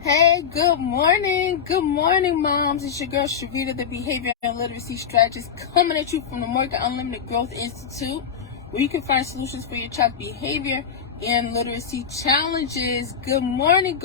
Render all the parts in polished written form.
Hey, good morning. Good morning, moms. It's your girl, Sharita, the Behavior and Literacy Strategist, coming at you from the Morgan Unlimited Growth Institute, where you can find solutions for your child's behavior and literacy challenges. Good morning,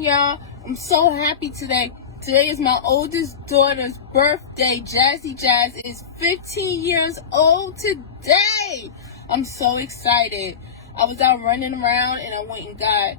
y'all. I'm so happy today. Today is my oldest daughter's birthday. Jazzy Jazz is 15 years old today. I'm so excited. I was out running around and I went and got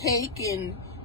cake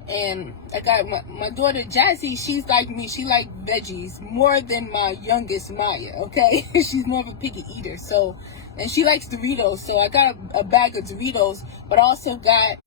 and I got my daughter Jazzy. She's like me. She like veggies more than my youngest Maya. Okay, she's more of a picky eater. So, and she likes Doritos. So I got a bag of Doritos, but I also got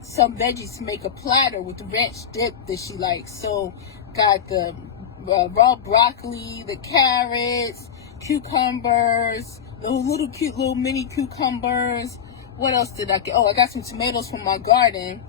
some veggies to make a platter with the ranch dip that she likes. So got the raw broccoli, the carrots, cucumbers, the little cute little mini cucumbers. What else did I get? Oh, I got some tomatoes from my garden,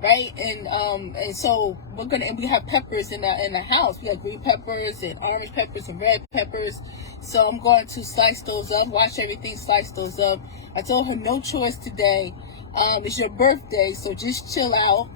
right? And so we have peppers in the house. We have green peppers and orange peppers and red peppers. So I'm going to slice those up, wash everything, slice those up. I told her no choice today. It's your birthday, so just chill out.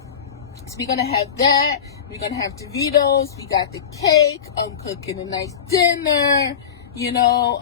So we're gonna have that. We're gonna have Doritos. We got the cake. I'm cooking a nice dinner. You know,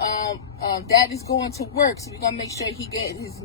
Dad is going to work, so we're gonna make sure he get his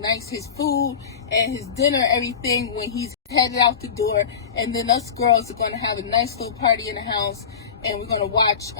food and his dinner, everything when he's headed out the door. And then us girls are gonna have a nice little party in the house, and we're gonna watch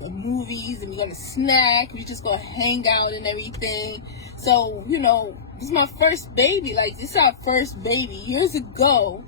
movies, and we're gonna snack. We're just gonna hang out and everything. So this is my first baby. Like, this is our first baby. Years ago,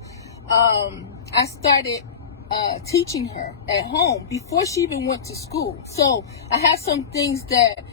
I started teaching her at home before she even went to school. So I had some things that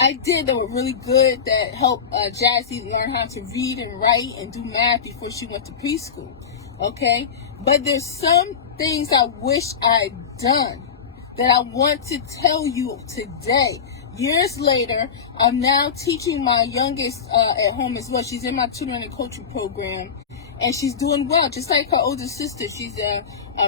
I did that were really good that helped Jazzy learn how to read and write and do math before she went to preschool. Okay, but there's some things I wish I'd done that I want to tell you today. Years later, I'm now teaching my youngest at home as well. She's in my tutoring and coaching program, and she's doing well, just like her older sister. She's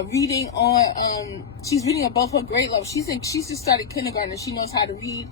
reading she's reading above her grade level. She just started kindergarten, and she knows how to read.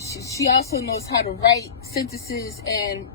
She also knows how to write sentences, and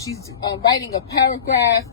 she's writing a paragraph.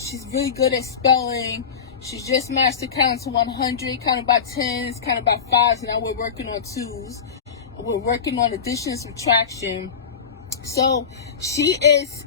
She's really good at spelling. She's just mastered counting to 100, counting by tens, counting by fives. Now we're working on twos. We're working on addition and subtraction. So she is,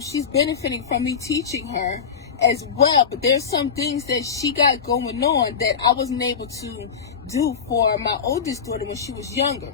she's benefiting from me teaching her as well. But there's some things that she got going on that I wasn't able to do for my oldest daughter when she was younger.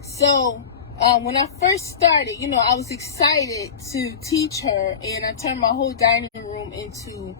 So when I first started, I was excited to teach her, and I turned my whole dining room into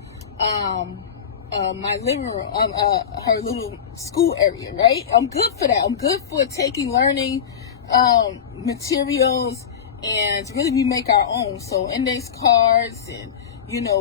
my living room, her little school area, right? I'm good for that. I'm good for taking learning materials and really we make our own. So index cards and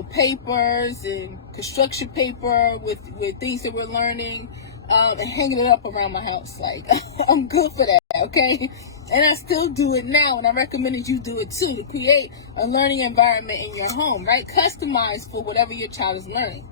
papers and construction paper with things that we're learning, and hanging it up around my house. Like, I'm good for that, okay? And I still do it now, and I recommend that you do it too, to create a learning environment in your home, right? Customized for whatever your child is learning.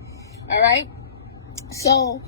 All right. So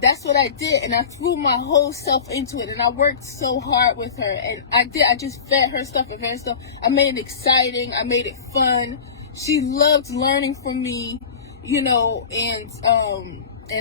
that's what I did, and I threw my whole self into it, and I worked so hard with her, and I just fed her stuff and fed her stuff. I made it exciting. I made it fun. She loved learning from me, and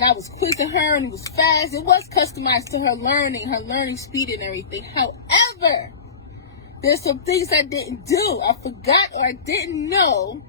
I was quizzing her, and it was fast. It was customized to her learning speed and everything. However, there's some things I didn't do. I forgot or I didn't know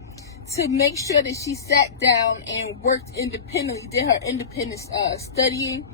to make sure that she sat down and worked independently, did her independent studying,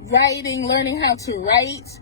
writing, learning how to write,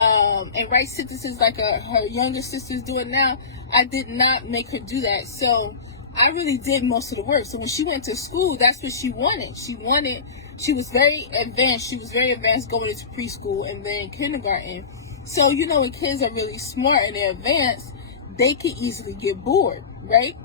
and write sentences like her younger sister's doing now. I did not make her do that. So I really did most of the work. So when she went to school, that's what she wanted. She was very advanced. She was very advanced going into preschool and then kindergarten. So, when kids are really smart and they're advanced, they can easily get bored, right?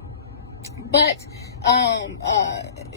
But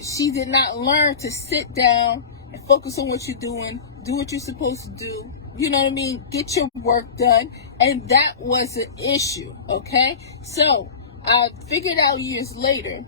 she did not learn to sit down and focus on what you're doing, do what you're supposed to do. You know what I mean? Get your work done. And that was an issue, okay? So I figured out years later,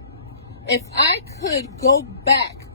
if I could go back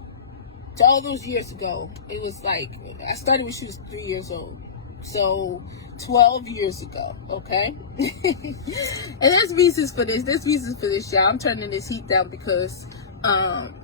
to all those years ago, it was like, I started when she was 3 years old. So 12 years ago, okay? And there's reasons for this. There's reasons for this, y'all. I'm turning this heat down because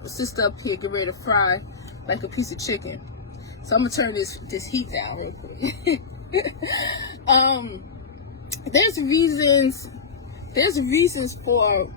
sister up here get ready to fry like a piece of chicken. So I'm gonna turn this heat down real quick. There's reasons for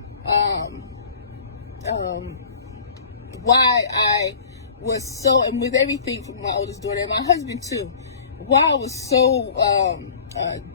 why I was so, and with everything from my oldest daughter and my husband too, why I was so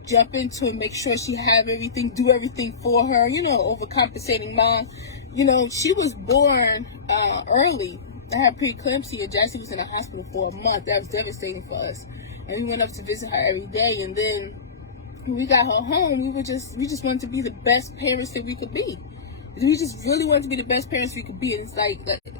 jump into it, make sure she have everything, do everything for her, overcompensating mom. She was born early. I had preeclampsia, and Jessie was in the hospital for a month. That was devastating for us. And we went up to visit her every day, and then when we got her home, we just wanted to be the best parents that we could be. We just really wanted to be the best parents we could be. And it's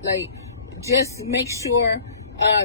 like just make sure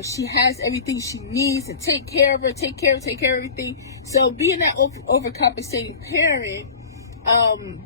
she has everything she needs and take care of her, take care of everything. So being that overcompensating parent,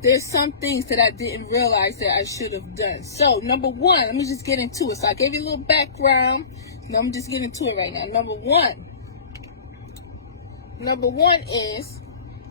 there's some things that I didn't realize that I should have done. So number one, let me just get into it. So I gave you a little background. Now I'm just getting into it right now. Number one is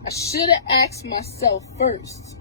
I should have asked myself first,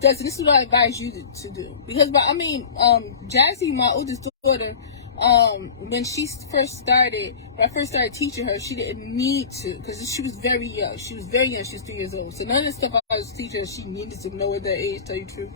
this is what I advise you to do. Because, Jazzy, my oldest daughter, when I first started teaching her, she didn't need to, because she was very young. She was 3 years old. So none of the stuff I was teaching her, she needed to know at that age, tell you the truth.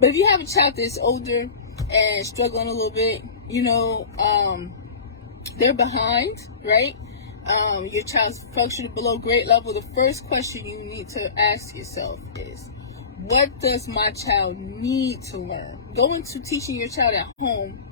But if you have a child that's older and struggling a little bit, they're behind, right? Your child's functioning below grade level. The first question you need to ask yourself is, what does my child need to learn? Go into teaching your child at home,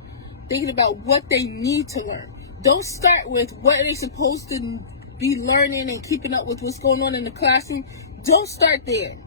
thinking about what they need to learn. Don't start with what are they supposed to be learning and keeping up with what's going on in the classroom. Don't start there.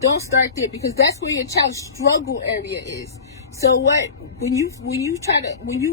Because that's where your child's struggle area is. So when you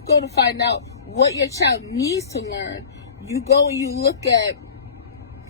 go to find out what your child needs to learn, you go and you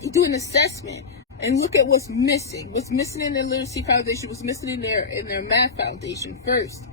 do an assessment and look at what's missing in their literacy foundation, what's missing in their math foundation first.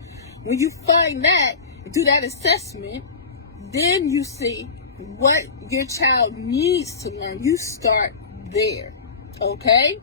When you find that, do that assessment, then you see what your child needs to learn. You start there, okay?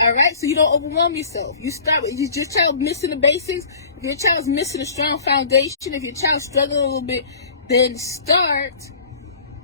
All right, so you don't overwhelm yourself. You start with, is your child missing the basics? If your child's missing a strong foundation, if your child's struggling a little bit, then start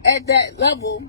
at that level,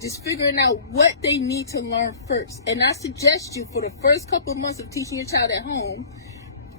just figuring out what they need to learn first. And I suggest you, for the first couple of months of teaching your child at home,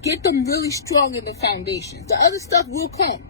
get them really strong in the foundation. The other stuff will come.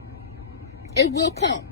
It will come.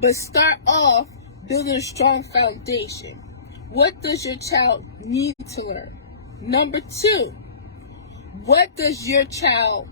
But start off building a strong foundation. What does your child need to learn? Number two, what does your child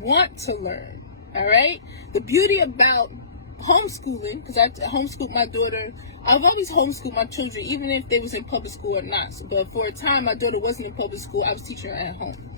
want to learn? All right? The beauty about homeschooling, because I homeschooled my daughter. I've always homeschooled my children, even if they was in public school or not. But for a time, my daughter wasn't in public school. I was teaching her at home.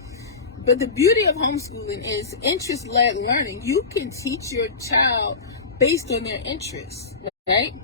But the beauty of homeschooling is interest-led learning. You can teach your child based on their interests, right?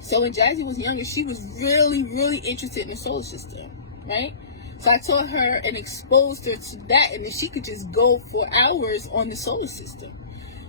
So when Jazzy was younger, she was really, really interested in the solar system, right? So I taught her and exposed her to that, and then she could just go for hours on the solar system.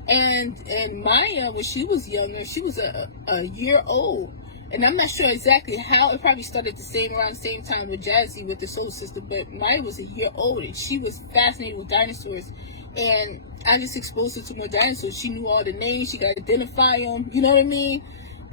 And Maya, when she was younger, she was a year old. And I'm not sure exactly how. It probably started around the same time with Jazzy with the solar system. But Maya was a year old, and she was fascinated with dinosaurs. And I just exposed her to more dinosaurs. She knew all the names. She could identify them. You know what I mean?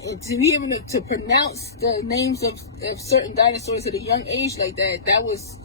And to be able to pronounce the names of certain dinosaurs at a young age like that, that was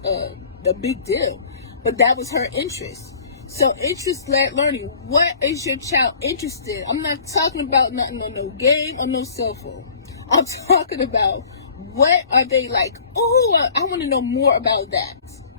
a big deal. But that was her interest. So interest-led learning. What is your child interested in? I'm not talking about nothing on no game or no cell phone. I'm talking about what are they like? Oh, I want to know more about that.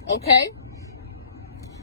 Okay?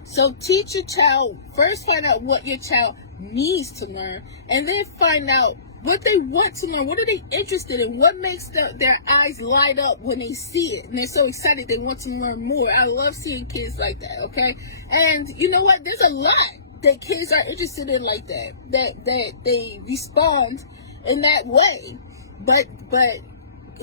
So teach your child, first find out what your child needs to learn, and then find out what they want to learn. What are they interested in? What makes their eyes light up when they see it? And they're so excited they want to learn more. I love seeing kids like that, okay? And you know what? There's a lot that kids are interested in like that. That they respond in that way. But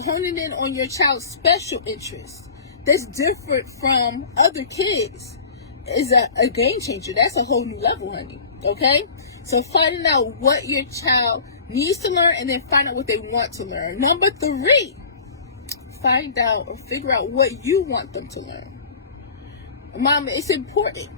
honing in on your child's special interest that's different from other kids is a game changer. That's a whole new level, honey. Okay? So finding out what your child needs to learn, and then find out what they want to learn. Number three, find out or figure out what you want them to learn. Mom, it's important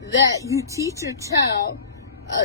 that you teach your child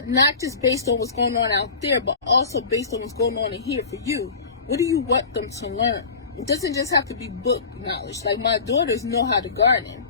not just based on what's going on out there, but also based on what's going on in here for you. What do you want them to learn? It doesn't just have to be book knowledge. Like my daughters know how to garden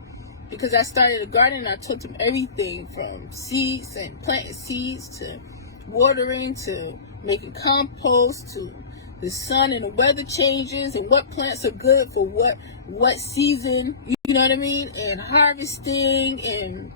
because I started a garden. I taught them everything from seeds and planting seeds to watering to making compost to the sun and the weather changes and what plants are good for what season, you know what I mean, and harvesting and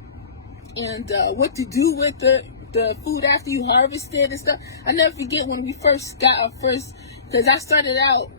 what to do with the food after you harvest it and stuff. I never forget when we first got our first, because I started out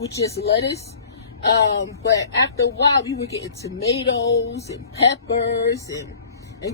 with just lettuce, but after a while we were getting tomatoes and peppers and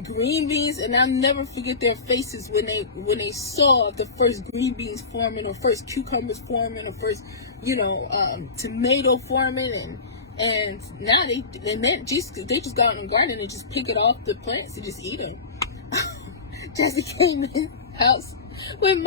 green beans, and I'll never forget their faces when they saw the first green beans forming or first cucumbers forming or first tomato forming, and now they just go out in the garden and just pick it off the plants and just eat them. Jesse came in the house with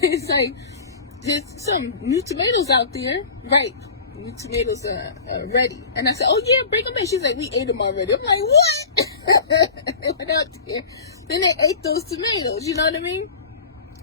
it's like, there's some new tomatoes out there, right? New tomatoes are ready. And I said, oh yeah, bring them in. She's like, we ate them already. I'm like, what? They went out there. Then they ate those tomatoes, you know what I mean?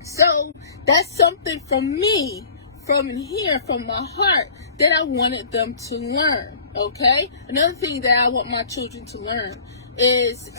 So that's something from me, from in here, from my heart, that I wanted them to learn, okay? Another thing that I want my children to learn is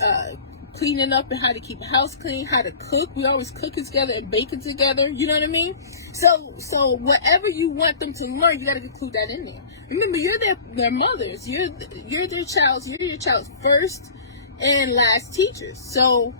cleaning up and how to keep a house clean, how to cook. We always cooking together and baking together, you know what I mean? So whatever you want them to learn, you got to include that in there. Remember, you're their mothers. You're your child's first and last teachers. So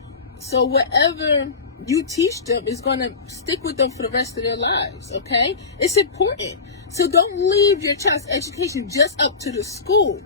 whatever you teach them is going to stick with them for the rest of their lives, okay? It's important. So don't leave your child's education just up to the school.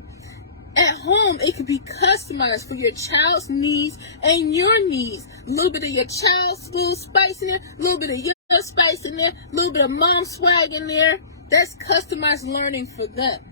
At home, it could be customized for your child's needs and your needs. A little bit of your child's little spice in there, a little bit of your spice in there, a little bit of mom swag in there. That's customized learning for them.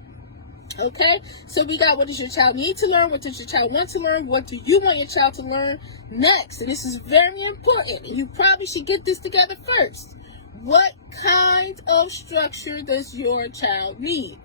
Okay? So we got, what does your child need to learn? What does your child want to learn? What do you want your child to learn next? And this is very important. You probably should get this together first. What kind of structure does your child need?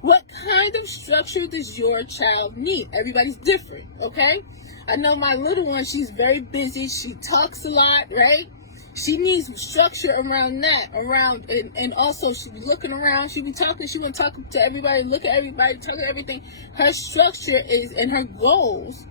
What kind of structure does your child need? Everybody's different, okay? I know my little one, she's very busy. She talks a lot, right? She needs structure around that, and also she'll be looking around. She'll be talking. She want to talk to everybody, look at everybody, talk to everything. Her structure and her goals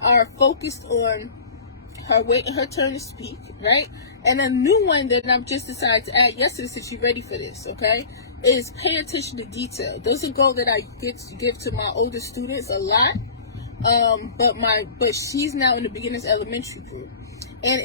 are focused on her waiting her turn to speak, right? And a new one that I've just decided to add yesterday, since you're ready for this, okay, is pay attention to detail. Those are goals that I give to my older students a lot. But she's now in the beginners elementary group, and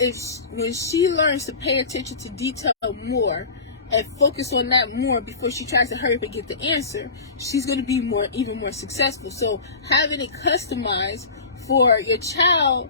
when she learns to pay attention to detail more and focus on that more before she tries to hurry up and get the answer, she's going to be even more successful. So having it customized for your child,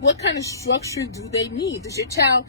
what kind of structure do they need? Does your child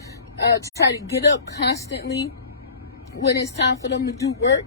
try to get up constantly when it's time for them to do work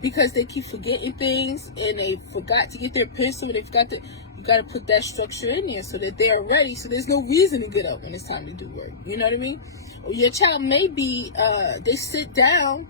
because they keep forgetting things and they forgot to get their pencil, you got to put that structure in there so that they're ready, so there's no reason to get up when it's time to do work, you know what I mean? Or your child may be they sit down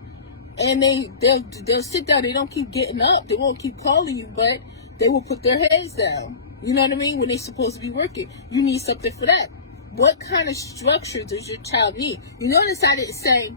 and they'll sit down, they don't keep getting up, they won't keep calling you, but they will put their heads down, you know what I mean, when they're supposed to be working. You need something for that. What kind of structure does your child need? You notice I didn't say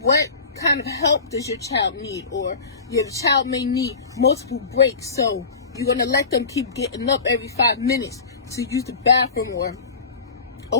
what kind of help does your child need, or your child may need multiple breaks, so you're going to let them keep getting up every 5 minutes to use the bathroom or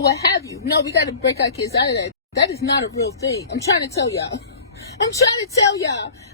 what have you. No, we got to break our kids out of that. That is not a real thing. I'm trying to tell y'all.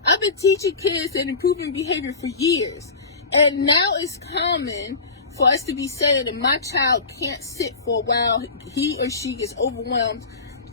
I've been teaching kids and improving behavior for years, and now it's common for us to be saying that my child can't sit for a while, he or she gets overwhelmed,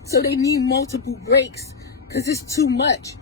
so they need multiple breaks because it's too much.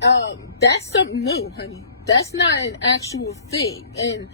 That's something new, honey. That's not an actual thing. And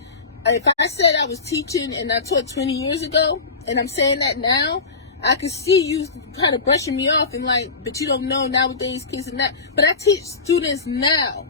if I said I was teaching and I taught 20 years ago, and I'm saying that now, I could see you kind of brushing me off and like, but you don't know nowadays kids and that. But I teach students now,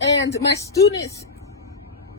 and my students,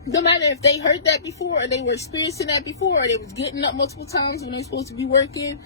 no matter if they heard that before or they were experiencing that before or they was getting up multiple times when they're supposed to be working,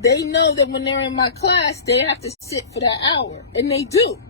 they know that when they're in my class, they have to sit for that hour. And they do.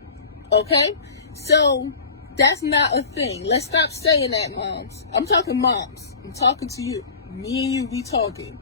Okay? So that's not a thing. Let's stop saying that, moms. I'm talking moms. I'm talking to you. Me and you, we talking.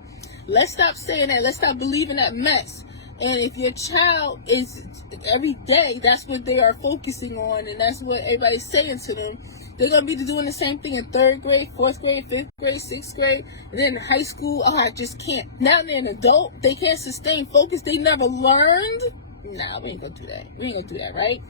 Let's stop saying that. Let's stop believing that mess. And if your child is every day, that's what they are focusing on, and that's what everybody's saying to them, they're going to be doing the same thing in 3rd grade, 4th grade, 5th grade, 6th grade, and then in high school. Oh, I just can't. Now they're an adult. They can't sustain focus. They never learned. Nah, we ain't going to do that. We ain't going to do that, right?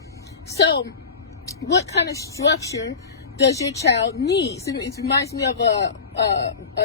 So, what kind of structure does your child need? So it reminds me of a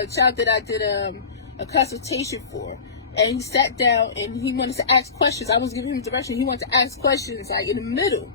child that I did a consultation for. And he sat down and he wanted to ask questions. I was giving him direction. He wanted to ask questions like in the middle.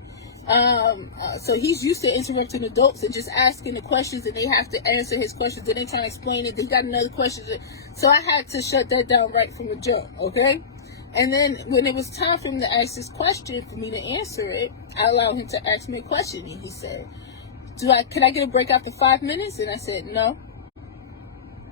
So he's used to interrupting adults and just asking the questions, and they have to answer his questions. Then they try to explain it. They got another question. So I had to shut that down right from the jump. Okay. And then when it was time for him to ask this question, for me to answer it, I allowed him to ask me a question. And he said, can I get a break after 5 minutes? And I said, no.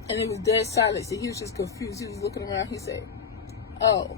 And it was dead silence. And he was just confused. He was looking around. He said, oh,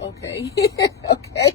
okay. Okay.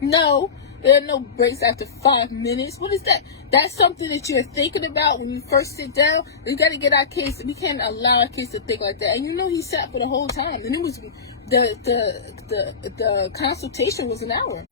No, there are no breaks after 5 minutes. What is that? That's something that you're thinking about when you first sit down. We got to get our kids. We can't allow our kids to think like that. And you know, he sat for the whole time. And it was the consultation was an hour.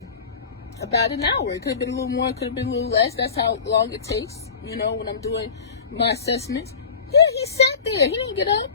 About an hour. It could have been a little more, it could have been a little less. That's how long it takes, you know, when I'm doing my assessments. Yeah, he sat there. He didn't get up.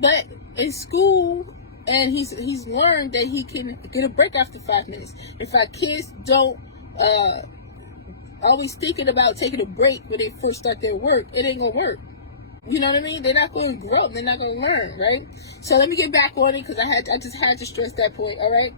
But in school, and he's learned that he can get a break after 5 minutes. If our kids don't always thinking about taking a break when they first start their work, it ain't gonna work. You know what I mean? They're not going to grow. They're not going to learn, right? So let me get back on it because I just had to stress that point. All right.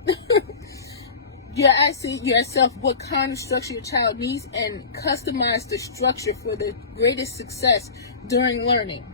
You're asking yourself what kind of structure your child needs and customize the structure for the greatest success during learning.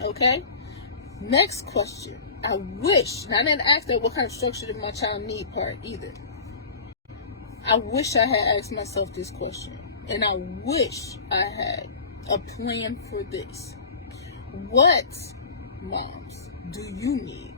Okay? Next question. I didn't ask that what kind of structure did my child need part either. I wish I had asked myself this question. And I wish I had a plan for this. What, moms, do you need?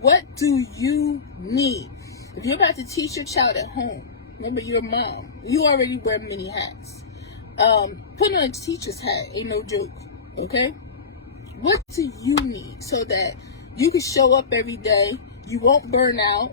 What do you need? If you're about to teach your child at home, remember you're a mom. You already wear many hats. Put on a teacher's hat ain't no joke, okay? What do you need so that you can show up every day, you won't burn out,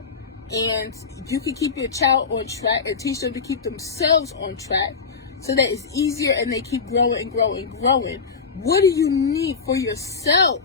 and you can keep your child on track and teach them to keep themselves on track so that it's easier and they keep growing and growing and growing? What do you need for yourself?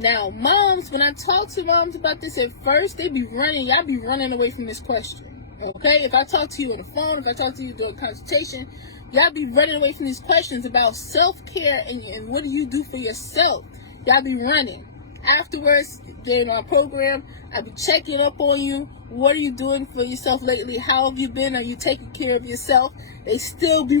Now, moms, when I talk to moms about this at first, they be running. Y'all be running away from this question. Okay? If I talk to you on the phone, if I talk to you during consultation, y'all be running away from these questions about self-care and what do you do for yourself. Y'all be running. Afterwards, get on our program. I be checking up on you. What are you doing for yourself lately? How have you been? Are you taking care of yourself? They still be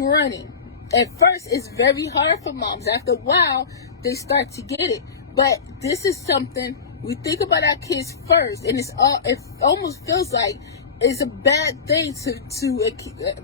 running. At first, it's very hard for moms. After a while, they start to get it. But this is something we think about our kids first, and it almost feels like it's a bad thing to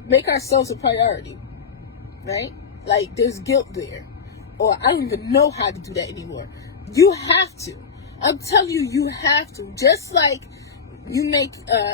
make ourselves a priority, right? Like there's guilt there, or I don't even know how to do that anymore. You have to. I'm telling you, you have to. Just like you make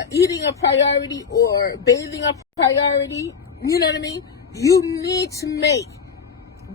eating a priority or bathing a priority, you know what I mean? You need to make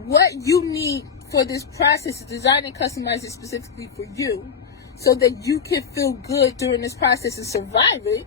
what you need for this process, design and customize it specifically for you so that you can feel good during this process and survive it.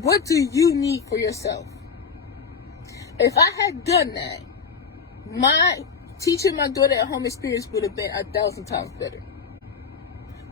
What do you need for yourself? If I had done that, my teaching my daughter at home experience would have been 1,000 times better.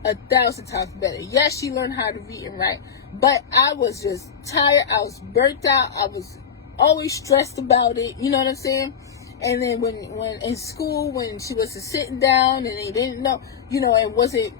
1,000 times better. Yes, she learned how to read and write, but I was just tired. I was burnt out. I was always stressed about it. You know what I'm saying? And then when in school, when she was sitting down and they didn't know, you know, and wasn't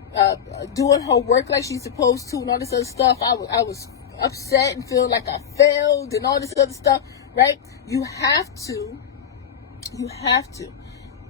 doing her work like she's supposed to and all this other stuff, I was upset and feel like I failed and all this other stuff, right? You have to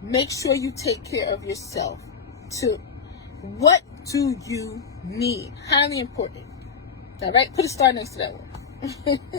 make sure you take care of yourself too. What do you need? Highly important. All right? Put a star next to that one.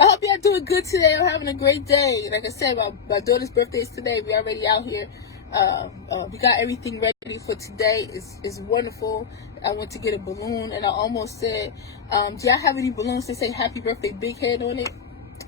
I hope y'all doing good today. I'm having a great day. Like I said, my daughter's birthday is today. We're already out here We got everything ready for today. It's wonderful. I went to get a balloon, and I almost said, do y'all have any balloons that say happy birthday big head on it?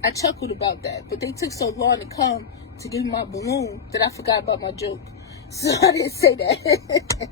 I chuckled about that, but they took so long to come to give me my balloon that I forgot about my joke. So I didn't say that.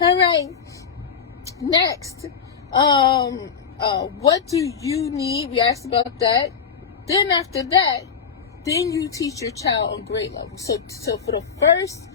All right. Next, what do you need? We asked about that. Then after that, then you teach your child on grade level. So for the first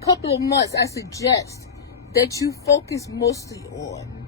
couple of months, I suggest that you focus mostly on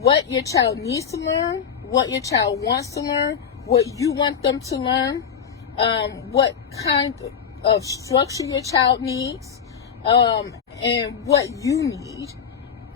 what your child needs to learn, what your child wants to learn, what you want them to learn, what kind of structure your child needs, and what you need.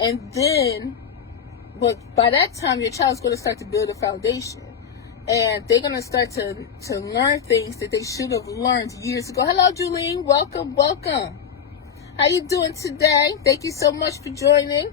And then, but by that time, your child's going to start to build a foundation. And they're going to start to learn things that they should have learned years ago. Hello, Julene. Welcome, welcome. How you doing today? Thank you so much for joining.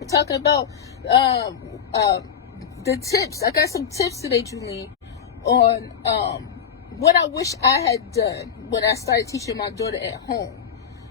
We're talking about the tips. I got some tips today, Julene, on what I wish I had done when I started teaching my daughter at home.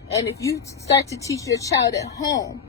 And if you start to teach your child at home,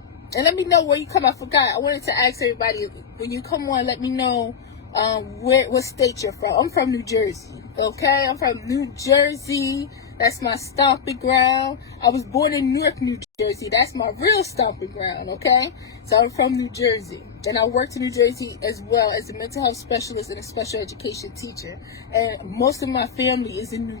and let me know where you come. I forgot. I wanted to ask everybody, when you come on, let me know what state you're from. I'm from New Jersey. Okay, I'm from New Jersey. That's my stomping ground. I was born in Newark, New Jersey. That's my real stomping ground. Okay, so I'm from New Jersey, and I worked in New Jersey as well as a mental health specialist and a special education teacher. And most of my family is in New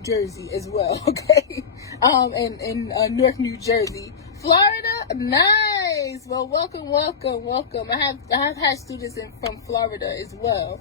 Jersey as well. Okay, and in Newark, New Jersey. Florida, nice. Well, welcome, welcome, welcome. I have had students from Florida as well.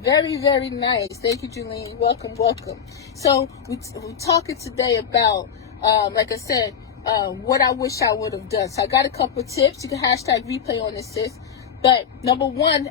Very, very nice. Thank you, Julene. Welcome, welcome. So we're talking today about, like I said, what I wish I would have done. So I got a couple of tips. You can hashtag replay on this, sis. But number one,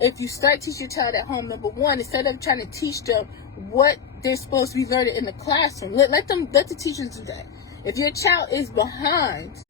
if you start teaching your child at home, number one, instead of trying to teach them what they're supposed to be learning in the classroom, let the teachers do that. If your child is behind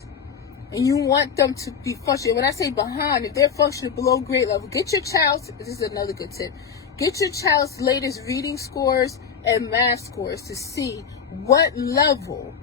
and you want them to be functioning, when I say behind, if they're functioning below grade level, get your child's, this is another good tip, get your child's latest reading scores and math scores to see what level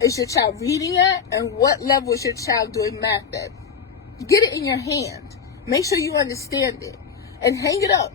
is your child reading at and what level is your child doing math at. Get it in your hand. Make sure you understand it. And hang it up.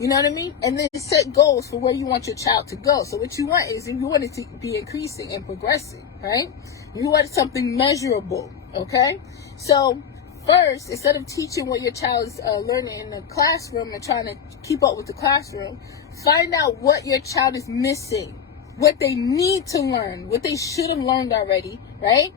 You know what I mean? And then set goals for where you want your child to go. So what you want is, you want it to be increasing and progressing, right? You want something measurable, okay? So first, instead of teaching what your child is learning in the classroom and trying to keep up with the classroom, find out what your child is missing, what they need to learn, what they should have learned already, right?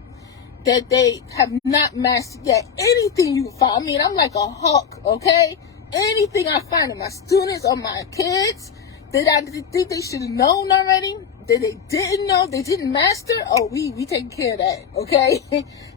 That they have not mastered yet. Anything you find. I mean, I'm like a hawk, okay? Anything I find in my students or my kids that I think they should have known already, that they didn't know, they didn't master, oh, we taking care of that, okay?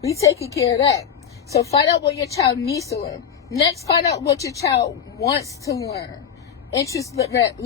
We taking care of that. So find out what your child needs to learn. Next, find out what your child wants to learn. Interest-led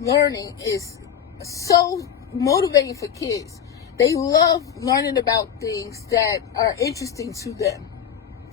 learning is so motivating for kids. They love learning about things that are interesting to them.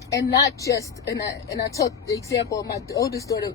And not just, and I took the example of my oldest daughter,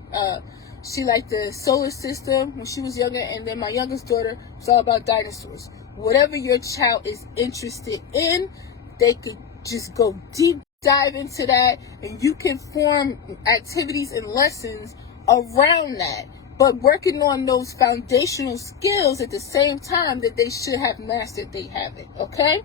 she liked the solar system when she was younger, and then my youngest daughter was all about dinosaurs. Whatever your child is interested in, they could just go deep dive into that, and you can form activities and lessons around that, but working on those foundational skills at the same time that they should have mastered, they haven't, okay?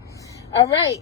All right.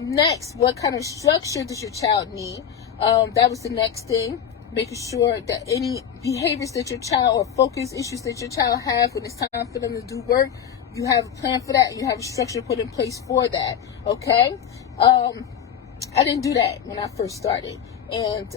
Next, what kind of structure does your child need? That was the next thing. Making sure that any behaviors that your child or focus issues that your child have when it's time for them to do work, you have a plan for that and you have a structure put in place for that. Okay? I didn't do that when I first started. And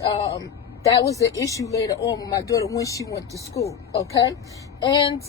that was the issue later on with my daughter when she went to school. Okay? And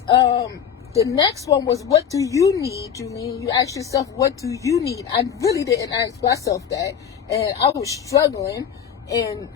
the next one was, what do you need, Julene? You ask yourself, what do you need? I really didn't ask myself that. And I was struggling and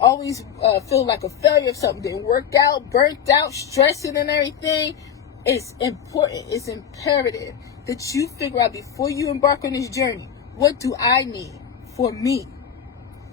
always feel like a failure if something didn't work out, burnt out, stressing and everything. It's important, it's imperative that you figure out before you embark on this journey, what do I need for me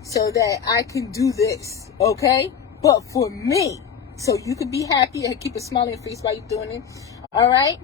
so that I can do this, okay? But for me, so you can be happy and keep a smile on your face while you're doing it. All right.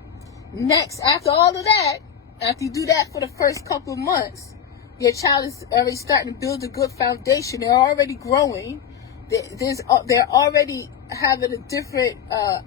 Next, after all of that, after you do that for the first couple of months, your child is already starting to build a good foundation. They're already growing. They're already having a different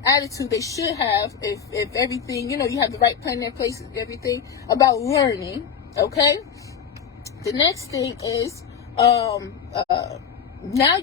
attitude they should have if everything, you have the right plan in place, everything about learning, okay? The next thing is now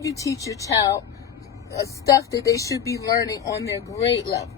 you teach your child stuff that they should be learning on their grade level.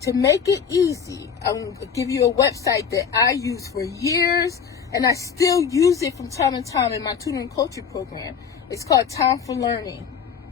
To make it easy, I'm going to give you a website that I use for years, and I still use it from time to time in my tutoring coaching program. It's called Time for Learning.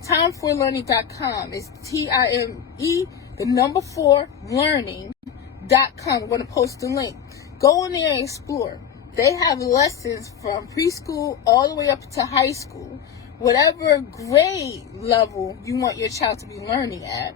Timeforlearning.com. It's TIME, the number 4, learning.com. I'm going to post the link. Go in there and explore. They have lessons from preschool all the way up to high school. Whatever grade level you want your child to be learning at,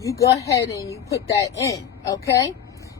you go ahead and you put that in, okay?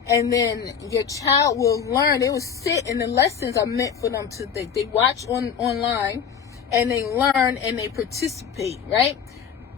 And then your child will learn. They will sit, and the lessons are meant for them to, they watch online, and they learn and they participate, right?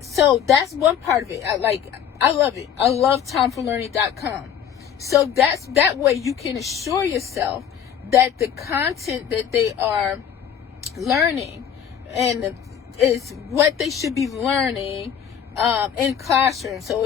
So that's one part of it. I love it. I love timeforlearning.com. So that way you can assure yourself that the content that they are learning and is what they should be learning in classroom. So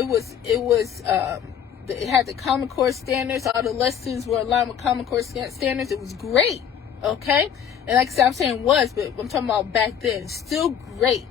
it had the Common Core standards. All the lessons were aligned with Common Core standards. It was great, okay? And like I said, I'm saying was, but I'm talking about back then. Still great,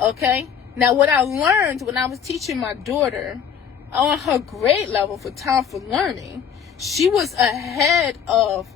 okay? Now, what I learned when I was teaching my daughter on her grade level for Time for Learning, she was ahead of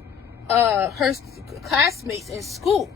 her classmates in school.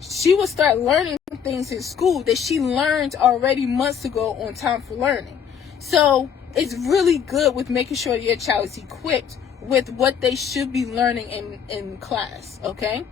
She would start learning things in school that she learned already months ago on Time for Learning. So it's really good with making sure your child is equipped with what they should be learning in class, okay?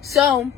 So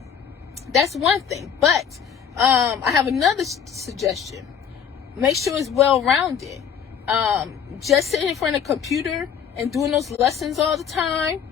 that's one thing. But I have another suggestion. Make sure it's well-rounded. Just sitting in front of a computer and doing those lessons all the time,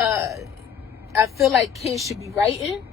I feel like kids should be writing.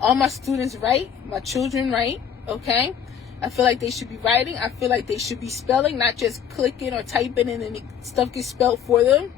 All my students write, my children write, okay? I feel like they should be writing. I feel like they should be spelling, not just clicking or typing and then stuff gets spelled for them.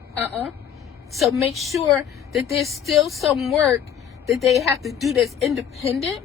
So make sure that there's still some work that they have to do that's independent,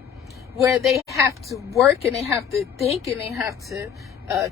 where they have to work and they have to think and they have to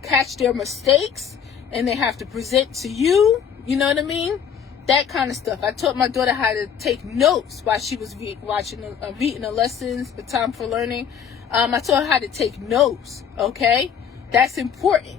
catch their mistakes and they have to present to you. You know what I mean? That kind of stuff. I taught my daughter how to take notes while she was reading the lessons, the Time for Learning. I taught her how to take notes, okay? That's important.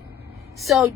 So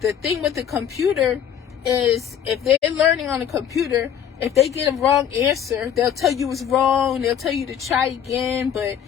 the thing with the computer is if they're learning on the computer, if they get a wrong answer, they'll tell you it's wrong. They'll tell you to try again, but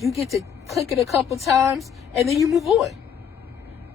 you get to click it a couple times and then you move on.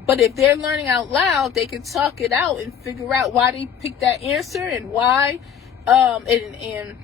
But if they're learning out loud, they can talk it out and figure out why they picked that answer and why, and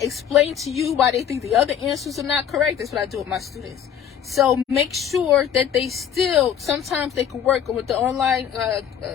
explain to you why they think the other answers are not correct. That's what I do with my students. So make sure that they still, sometimes they can work with the online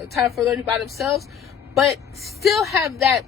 Time for Learning by themselves, but still have that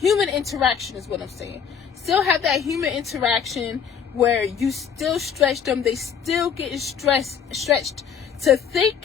human interaction is what I'm saying. Still have that human interaction where you still stretch them. They still get stretched to think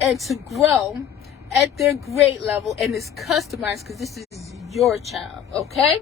and to grow at their grade level, and it's customized because this is your child, okay?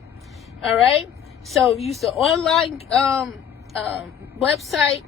All right? So use the online website,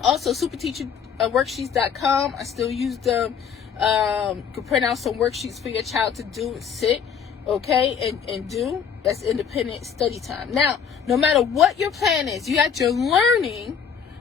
also superteacherworksheets.com. I still use them. You can print out some worksheets for your child to do and sit, okay, and do. That's independent study time. Now, no matter what your plan is, you got your learning,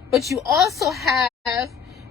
but you also have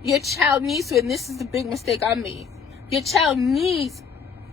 your child needs to, and this is the big mistake I made, your child needs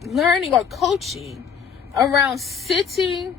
learning or coaching around sitting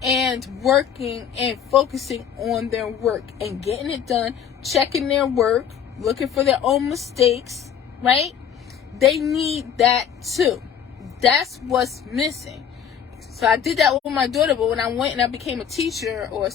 and working and focusing on their work and getting it done, checking their work, looking for their own mistakes, right? They need that too. That's what's missing. So I did that with my daughter, but when I went and I became a teacher, or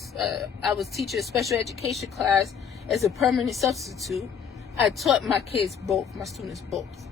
I was teaching a special education class as a permanent substitute, I taught my kids both, my students both.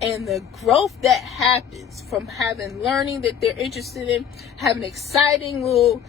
And the growth that happens from having learning that they're interested in, having exciting little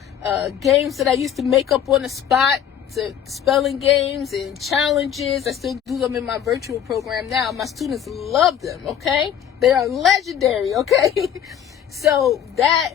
games that I used to make up on the spot to spelling games and challenges. I still do them in my virtual program now. My students love them, okay? They are legendary, okay? So that,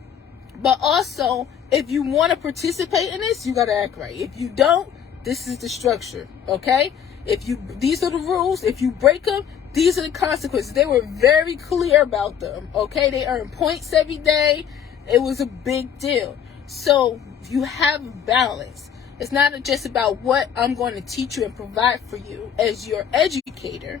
but also, if you want to participate in this, you got to act right. If you don't, this is the structure, okay? These are the rules. If you break them, these are the consequences. They were very clear about them, okay? They earn points every day. It was a big deal. So you have balance. It's not just about what I'm going to teach you and provide for you as your educator,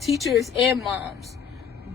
teachers and moms,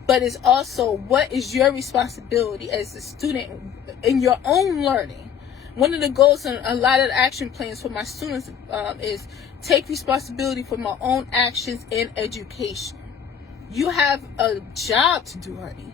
but it's also what is your responsibility as a student in your own learning. One of the goals and a lot of the action plans for my students is take responsibility for my own actions in education. You have a job to do, honey.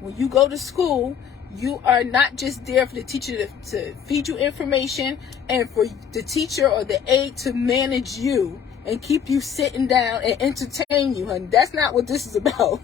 When you go to school, you are not just there for the teacher to feed you information and for the teacher or the aide to manage you and keep you sitting down and entertain you, honey. That's not what this is about.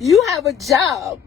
You have a job.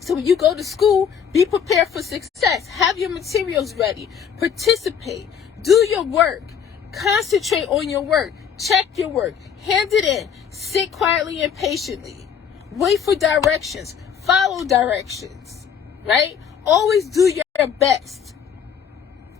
So when you go to school, be prepared for success. Have your materials ready. Participate. Do your work. Concentrate on your work. Check your work. Hand it in. Sit quietly and patiently. Wait for directions. Follow directions. Right? Always do your best.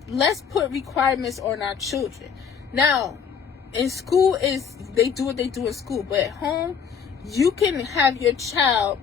Let's put requirements on our children. Now, in school, they do what they do in school. But at home, you can have your child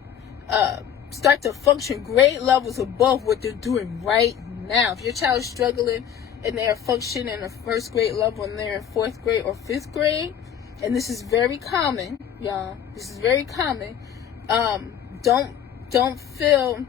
start to function grade levels above what they're doing right now. If your child is struggling and they're functioning in a first grade level and they're in fourth grade or fifth grade, and this is very common, y'all. This is very common. Don't feel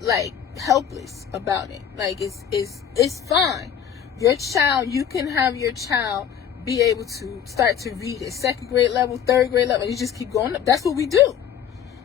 like helpless about it. Like it's fine. Your child, you can have your child be able to start to read at second grade level, third grade level, and you just keep going up. That's what we do.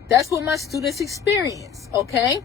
That's what my students experience, okay?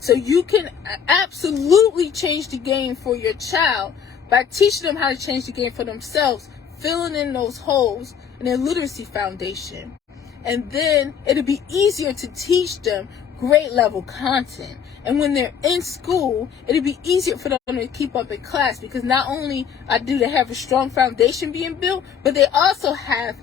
So you can absolutely change the game for your child by teaching them how to change the game for themselves, filling in those holes in their literacy foundation. And then it'll be easier to teach them grade level content. And when they're in school, it'll be easier for them to keep up in class, because not only do they have a strong foundation being built, but they also have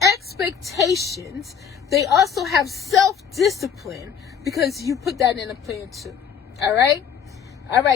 expectations. They also have self-discipline, because you put that in a plan too. All right,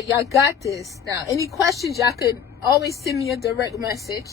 y'all got this. Now, any questions, y'all could always send me a direct message.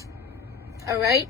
All right,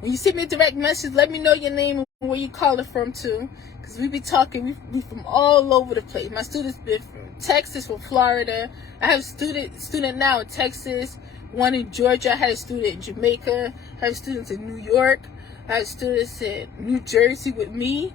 when you send me a direct message, let me know your name and where you calling from too, because we be talking. We from all over the place. My students been from Texas, from Florida. I have a student now in Texas, one in Georgia. I had a student in Jamaica. I have students in New York. I have students in New Jersey with me,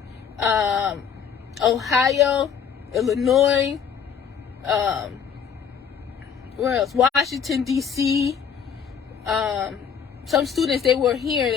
Ohio, Illinois, where else? Washington, D.C. Some students, they were here.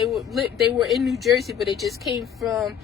They were in New Jersey, but they just came from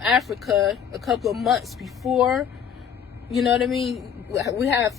Africa a couple of months before. You know what I mean? I have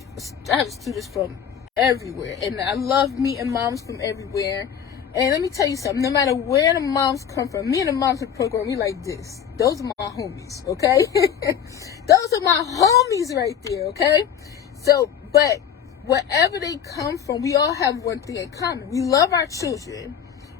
students from everywhere, and I love meeting moms from everywhere. And let me tell you something, no matter where the moms come from, me and the moms in the program, we like this. Those are my homies, okay? Those are my homies right there, okay? So, but wherever they come from, we all have one thing in common. We love our children.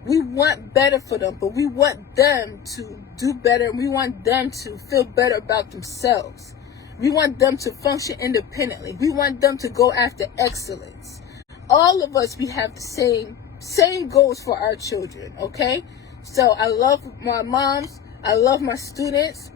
We want better for them, but we want them to do better, and we want them to feel better about themselves. We want them to function independently. We want them to go after excellence. All of us, we have the same goals for our children, okay? So I love my moms, I love my students,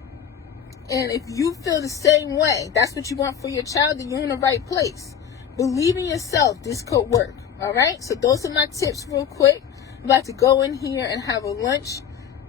and if you feel the same way, that's what you want for your child, then you're in the right place. Believe in yourself. This could work. All right, so those are my tips real quick. I'm about to go in here and have a lunch.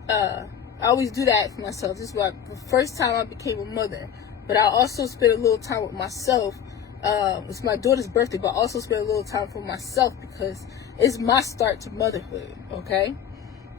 I always do that for myself. This is the first time I became a mother, but I also spent a little time with myself. It's my daughter's birthday, but I also spent a little time for myself, because it's my start to motherhood, okay?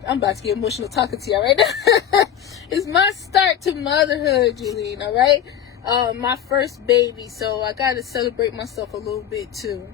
I'm about to get emotional talking to you right now. It's my start to motherhood, Julian, all right? My first baby, so I got to celebrate myself a little bit too.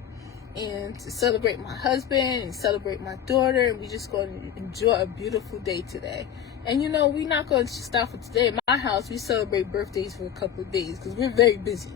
And to celebrate my husband and celebrate my daughter, and we just going to enjoy a beautiful day today. And you know, we're not going to stop for today. In my house, we celebrate birthdays for a couple of days, because we're very busy.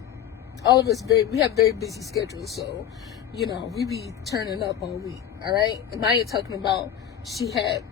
All of us we have very busy schedules, so you know, we be turning up all week. All right. Maya talking about she had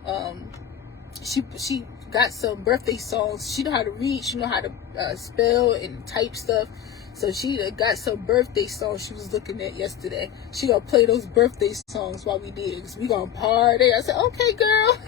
she got some birthday songs. She know how to read. She know how to spell and type stuff. So she got some birthday songs she was looking at yesterday. She gonna play those birthday songs while we did, because we gonna party. I said, okay, girl.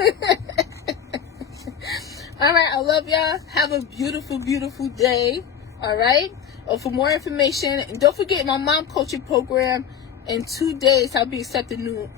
All right, I love y'all. Have a beautiful, beautiful day. All right. For more information, and don't forget my mom coaching program. In 2 days, I'll be accepting new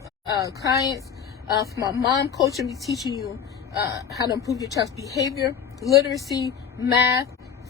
clients. For my mom coaching, I'll be teaching you how to improve your child's behavior, literacy, math,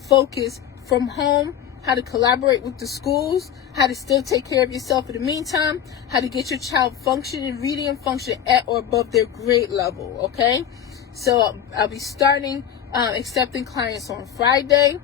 focus from home, how to collaborate with the schools, how to still take care of yourself in the meantime, how to get your child functioning, reading and functioning at or above their grade level, okay? So I'll be starting accepting clients on Friday.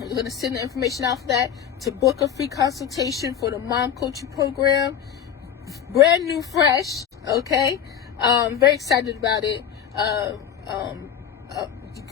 I'm going to send the information out for that. To book a free consultation for the mom coaching program. Brand new, fresh, okay? Very excited about it. You can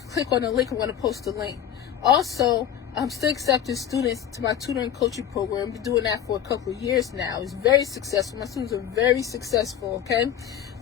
click on the link. I'm going to post the link. Also, I'm still accepting students to my tutoring coaching program. I've been doing that for a couple of years now. It's very successful. My students are very successful, okay?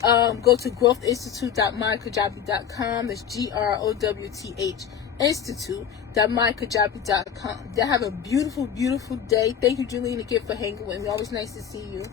Go to growthinstitute.mykajabi.com. That's GROWTH Institute.mykajabi.com. Have a beautiful, beautiful day. Thank you, Julian, again, for hanging with me. Always nice to see you.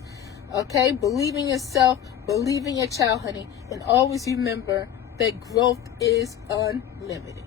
Okay? Believe in yourself. Believe in your child, honey. And always remember that growth is unlimited.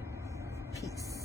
Peace.